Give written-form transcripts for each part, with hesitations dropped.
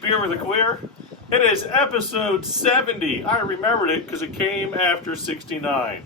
Beer with a Queer. It is episode 70. I remembered it because it came after 69.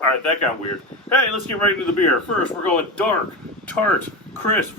Alright, that got weird. Hey, let's get right into the beer. First, we're going dark, tart, crisp.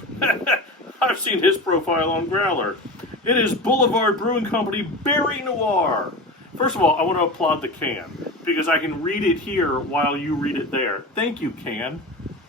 I've seen his profile on Growler. It is Boulevard Brewing Company Berry Noir. First of all, I want to applaud the can because I can read it here while you read it there. Thank you, can.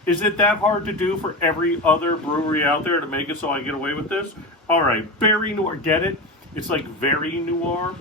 Is it that hard to do for every other brewery out there to make it so I get away with this? All right, Berry Noir. Get it? It's like very noir.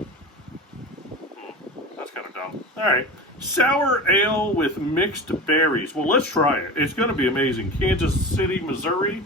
That's kind of dumb. All right. Sour ale with mixed berries. Well, let's try it. It's going to be amazing. Kansas City, Missouri.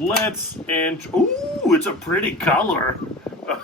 Ooh, it's a pretty color.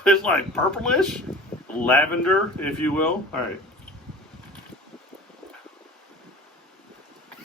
It's like purplish, lavender, if you will. All right.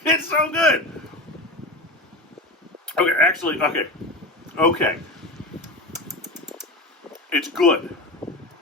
It's so good. Okay. It's good.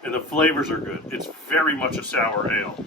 And the flavors are good. It's very much a sour ale.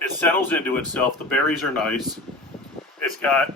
It settles into itself. The berries are nice. It's got,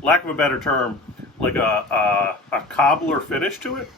lack of a better term, like a cobbler finish to it.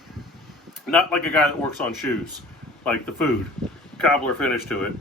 Not like a guy that works on shoes, like the food. Cobbler finish to it.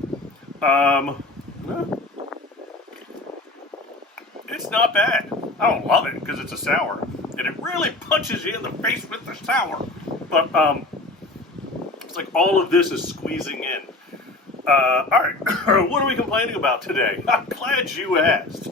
It's not bad. I don't love it because it's a sour, and it really punches you in the face with the sour. But it's like all of this is squeezing in. All right, what are we complaining about today? I'm glad you asked.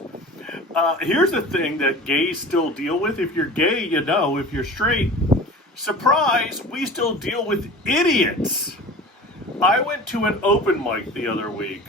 Here's the thing that gays still deal with. If you're gay, you know. If you're straight, surprise, we still deal with idiots. I went to an open mic the other week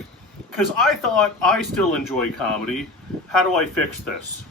because I thought I still enjoy comedy. How do I fix this?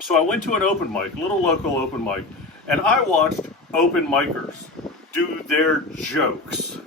So I went to an open mic, little local open mic, and I watched open micers do their jokes.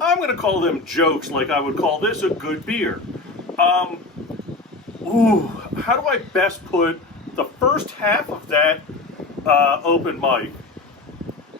I'm going to call them jokes like I would call this a good beer. How do I best put the first half of that open mic?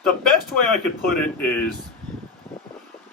The best way I could put it is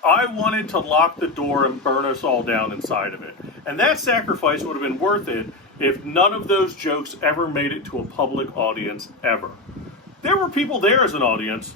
I wanted to lock the door and burn us all down inside of it. And that sacrifice would have been worth it if none of those jokes ever made it to a public audience ever. There were people there as an audience.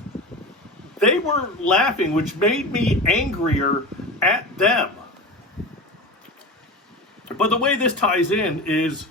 They were laughing, which made me angrier at them. But the way this ties in is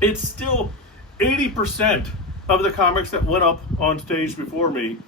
it's still 80% of the comics that went up on stage before me.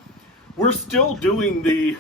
We're still doing the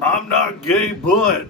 I'm not gay, but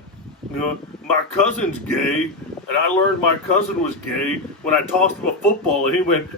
my cousin's gay, and I learned my cousin was gay when I tossed him a football, and he went,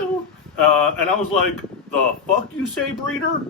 ew. And I was like, the fuck you say, breeder?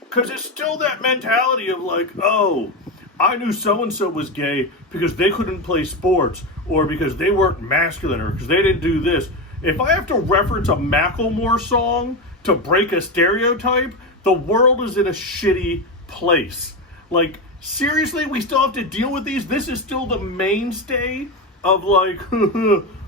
Because it's still that mentality of like, oh, I knew so-and-so was gay because they couldn't play sports, or because they weren't masculine, or because they didn't do this. If I have to reference a Macklemore song to break a stereotype, the world is in a shitty place. Like, seriously, we still have to deal with these? This is still the mainstay of like,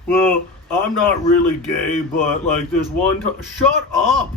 well, I'm not really gay, but like there's one shut up.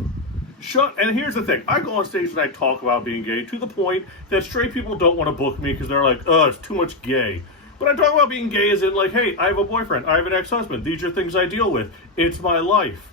And here's the thing. I go on stage and I talk about being gay to the point that straight people don't want to book me because they're like, oh, it's too much gay. But I talk about being gay as in like, hey, I have a boyfriend. I have an ex-husband. These are things I deal with. It's my life.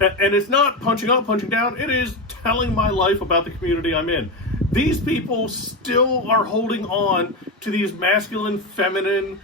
And it's not punching up, punching down. It is telling my life about the community I'm in. These people still are holding on to these masculine, feminine,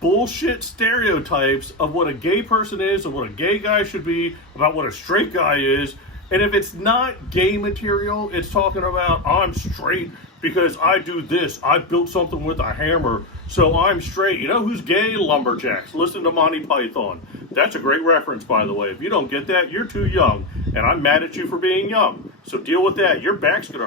bullshit stereotypes of what a gay person is, of what a gay guy should be, about what a straight guy is. And if it's not gay material, it's talking about, I'm straight because I do this. I built something with a hammer, so I'm straight. You know who's gay? Lumberjacks. Listen to Monty Python. That's a great reference, by the way. If you don't get that, you're too young. And I'm mad at you for being young. So deal with that. Your back's going to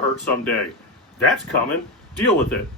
hurt someday. That's coming. Deal with it.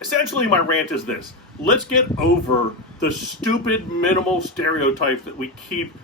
Essentially, my rant is this. Let's get over the stupid minimal stereotypes that we keep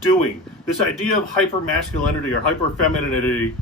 doing. This idea of hyper-masculinity or hyper-femininity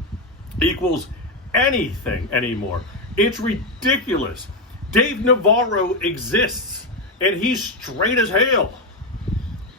equals anything anymore. It's ridiculous. Dave Navarro exists, and he's straight as hell.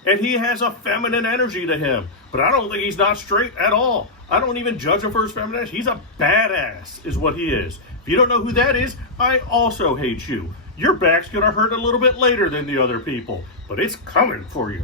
And he has a feminine energy to him. But I don't think he's not straight at all. I don't even judge him for his femininity. He's a badass, is what he is. If you don't know who that is, I also hate you. Your back's going to hurt a little bit later than the other people, but it's coming for you.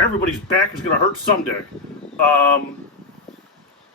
Everybody's back is going to hurt someday.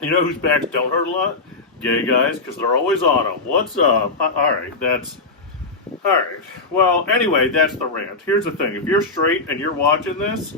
You know whose backs don't hurt a lot? Gay guys, because they're always on them. What's up? All right, well, anyway, that's the rant. Here's the thing. If you're straight and you're watching this,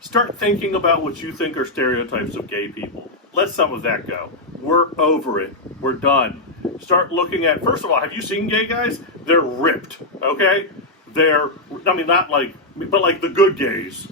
start thinking about what you think are stereotypes of gay people. Let some of that go. We're over it. We're done. Start looking at, first of all, have you seen gay guys? They're ripped, okay? Not like, but like the good gays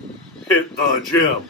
hit the gym.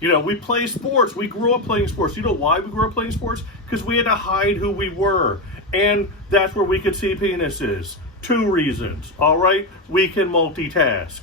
We play sports. We grew up playing sports. You know why we grew up playing sports? Because we had to hide who we were. And that's where we could see penises. 2 reasons, all right? We can multitask.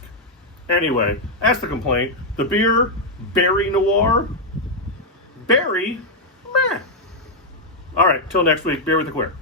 Anyway, that's the complaint. The beer, Berry Noir. Berry? Meh. All right, till next week, beer with the queer.